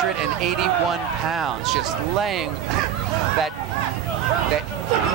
481 pounds, just laying that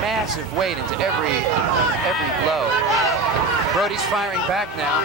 massive weight into every blow. Brody's firing back now,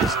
just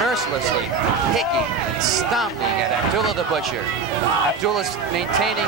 mercilessly kicking and stomping at Abdullah the Butcher. Abdullah's maintaining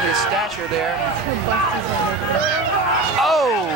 his stature there. Oh!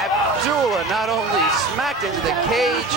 Abdullah not only smacked into the cage,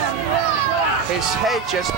his head just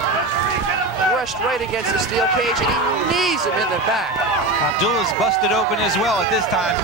brushed right against the steel cage, and he knees him in the back. Abdullah's busted open as well at this time.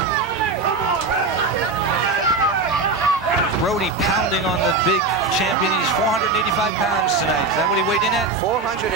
Brody pounding on the big champion. He's 485 pounds tonight. Is that what he weighed in at? 481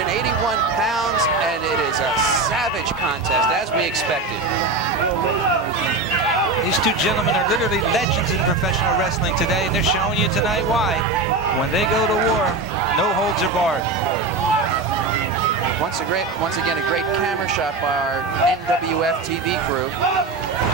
pounds, and it is a savage contest, as we expected. These two gentlemen are literally legends in professional wrestling today, and they're showing you tonight why. When they go to war, no holds are barred. Once again, a great camera shot by our NWF TV crew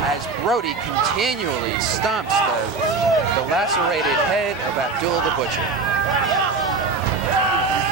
as Brody continually stomps the lacerated head of Abdullah the Butcher.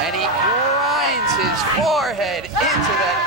And he grinds his forehead into that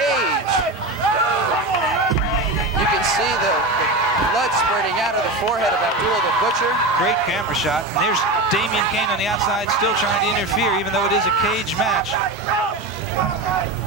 cage. You can see the blood spurting out of the forehead of Abdullah the Butcher. Great camera shot. And there's Damien Kane on the outside still trying to interfere, even though it is a cage match.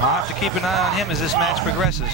I'll have to keep an eye on him as this match progresses.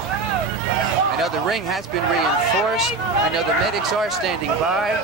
I know the ring has been reinforced. I know the medics are standing by.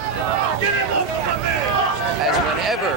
As whenever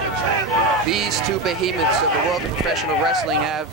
these two behemoths of the world of professional wrestling have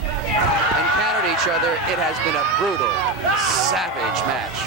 encountered each other, it has been a brutal, savage match.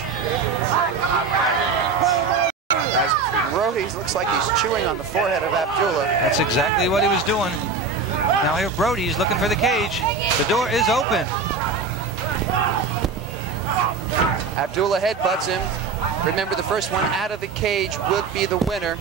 As Brody looks like he's chewing on the forehead of Abdullah. That's exactly what he was doing. Now here Brody's looking for the cage. The door is open. Abdullah headbutts him. Remember, the first one out of the cage would be the winner.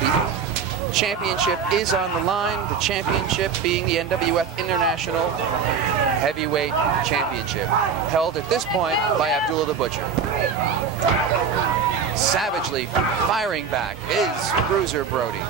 The championship is on the line. The championship being the NWF International Heavyweight Championship, held at this point by Abdullah the Butcher. Savagely firing back is Bruiser Brody.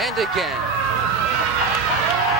And again.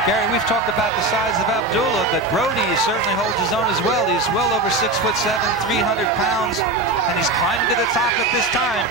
Gary, we've talked about the size of Abdullah, but Brody certainly holds his own as well. He's well over 6'7", 300 pounds, and he's climbing to the top at this time.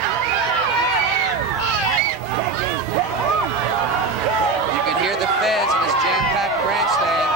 You can hear the fans in this jam-packed grandstand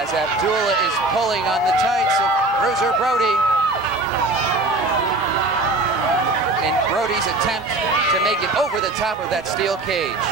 as Abdullah is pulling on the tights of Bruiser Brody in Brody's attempt to make it over the top of that steel cage.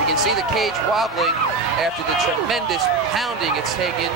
You can see the cage wobbling after the tremendous pounding it's taken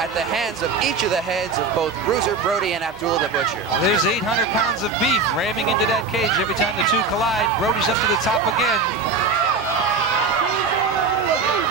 at the hands of each of the heads of both Bruiser Brody and Abdullah the Butcher. There's 800 pounds of beef ramming into that cage every time the two collide. Brody's up to the top again.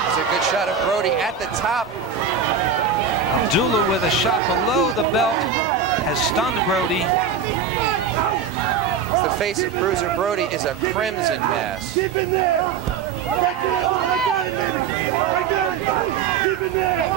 It's a good shot of Brody at the top. Abdullah with a shot below the belt has stunned Brody. The face of Bruiser Brody is a crimson mass. Keep in there! I got it, baby! I got it! Keep in there!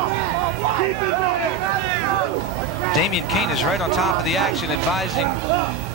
Keep in there! Damien Kane is right on top of the action, advising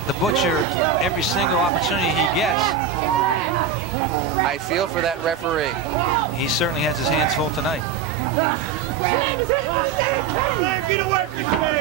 the Butcher every single opportunity he gets. I feel for that referee. He certainly has his hands full tonight.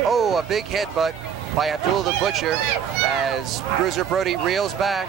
Oh, a big headbutt by Abdullah the Butcher as Bruiser Brody reels back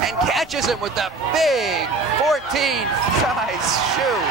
and catches him with the big 14-size shoe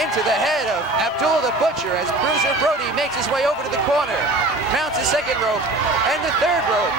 into the head of Abdullah the Butcher as Bruiser Brody makes his way over to the corner, mounts the second rope and the third rope.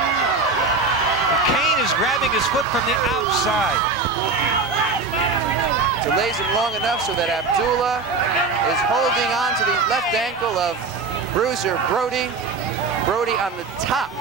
Kane is grabbing his foot from the outside. Delays him long enough so that Abdullah is holding on to the left ankle of Bruiser Brody. Brody on the top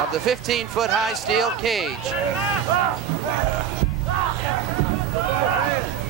of the 15-foot high steel cage.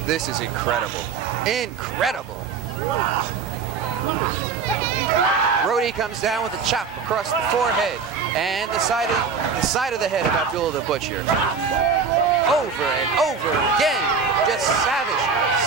This is incredible. Incredible. Brody comes down with a chop across the forehead and the side of the head of Abdullah the Butcher. Over and over again, just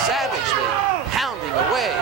savagely pounding away.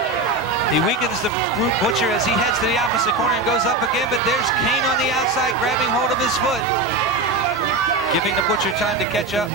He weakens the Butcher as he heads to the opposite corner and goes up again, but there's Kane on the outside grabbing hold of his foot, giving the Butcher time to catch up.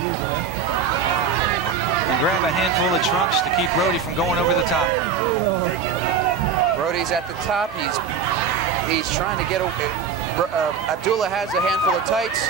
grab a handful of trunks to keep Brody from going over the top. Brody's at the top. He's trying to get away. Abdullah has a handful of tights.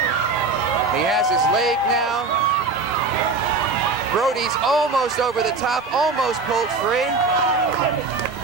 He has his leg now. Brody's almost over the top, almost pulled free.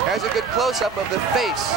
There's a good close-up of the face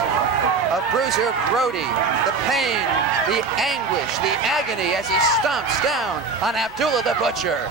of Bruiser Brody. The pain, the anguish, the agony as he stomps down on Abdullah the Butcher.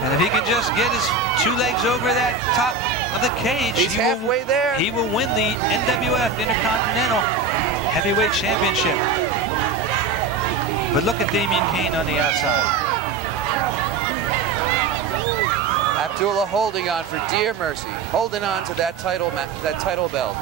And if he can just get his two legs over that top of the cage, he's halfway there. He will win the NWF Intercontinental Heavyweight Championship. But look at Damien Kane on the outside. Abdullah holding on for dear mercy, holding on to that title belt.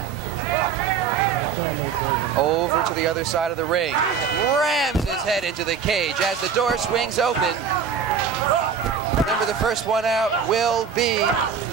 Over to the other side of the ring, rams his head into the cage as the door swings open. Remember, the first one out will be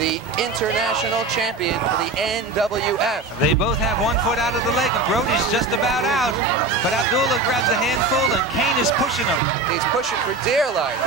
the international champion for the NWF. They both have one foot out of the leg, and Brody's just about out. But Abdullah grabs a handful, and Kane is pushing him. He's pushing for dear life.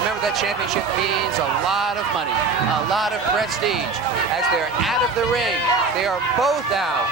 Remember, that championship means a lot of money, a lot of prestige. As they're out of the ring, they are both out.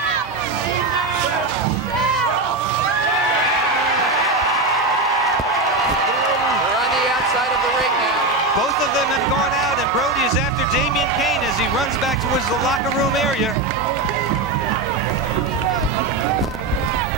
We're on the outside of the ring now. Both of them have gone out, and Brody is after Damien Kane as he runs back towards the locker room area.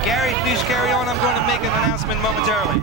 Gary, please carry on. I'm going to make an announcement momentarily.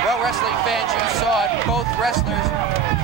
Well, wrestling fans, you saw it. Both wrestlers,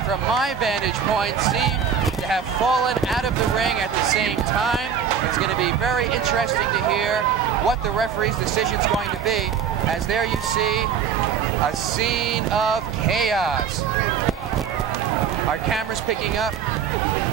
from my vantage point, seem to have fallen out of the ring at the same time. It's going to be very interesting to hear what the referee's decision is going to be. As there you see a scene of chaos. Our camera's picking up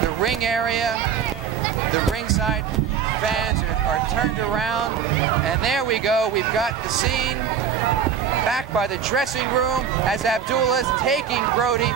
the ring area. The ringside fans are turned around. And there we go. We've got the scene back by the dressing room as Abdullah's taking Brody.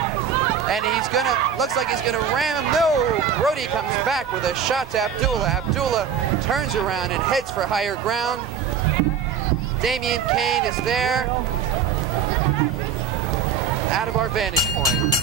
And he's gonna, looks like he's gonna ram him. No! Brody comes back with a shot to Abdullah. Abdullah turns around and heads for higher ground. Damien Kane is there. Out of our vantage point.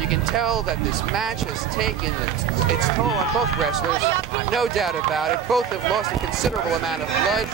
You can tell that this match has taken its toll on both wrestlers. No doubt about it. Both have lost a considerable amount of blood.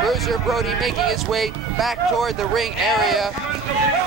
Bruiser Brody making his way back toward the ring area.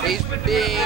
He's being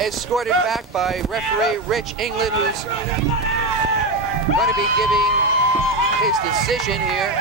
escorted back by referee Rich Ingling, who's going to be giving his decision here.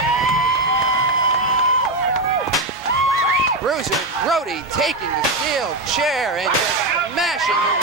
Bruiser Brody taking the steel chair and just smashing it.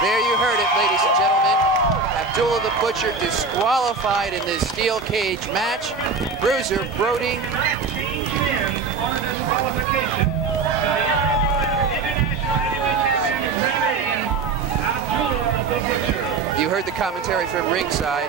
There you heard it, ladies and gentlemen. Abdullah the Butcher disqualified in this steel cage match. Bruiser Brody. You heard the commentary from ringside.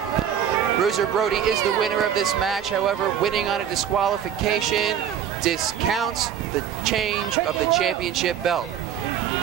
Bruiser Brody is the winner of this match. However, winning on a disqualification discounts the change of the championship belt.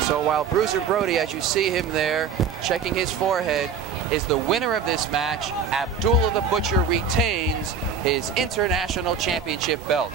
So while Bruiser Brody, as you see him there, checking his forehead, is the winner of this match, Abdullah the Butcher retains his international championship belt.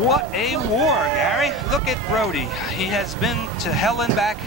What a war, Gary. Look at Brody. He has been to hell and back.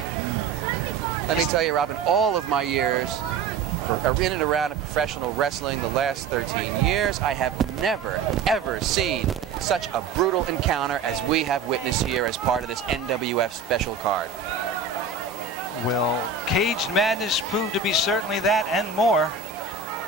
Let me tell you, Robin, all of my years in and around professional wrestling, the last 13 years, I have never, ever seen such a brutal encounter as we have witnessed here as part of this NWF special card. Well, Cage Madness proved to be certainly that and more.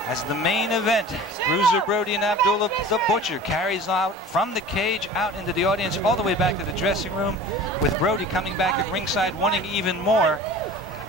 As the main event, Bruiser Brody and Abdullah the Butcher carries out from the cage out into the audience all the way back to the dressing room, with Brody coming back at ringside wanting even more.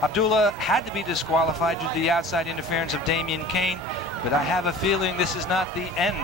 Abdullah had to be disqualified due to the outside interference of Damien Kane, but I have a feeling this is not the end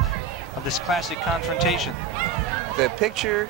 of this classic confrontation. The picture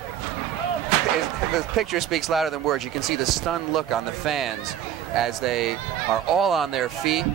speaks louder than words. You can see the stunned look on the fans as they are all on their feet.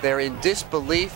They're in disbelief.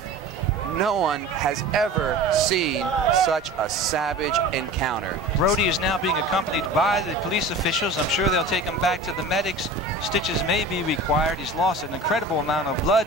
no one has ever seen such a savage encounter. Brody is now being accompanied by the police officials. I'm sure they'll take him back to the medics. Stitches may be required. He's lost an incredible amount of blood.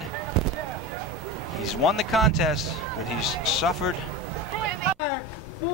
He's won the contest, but he's suffered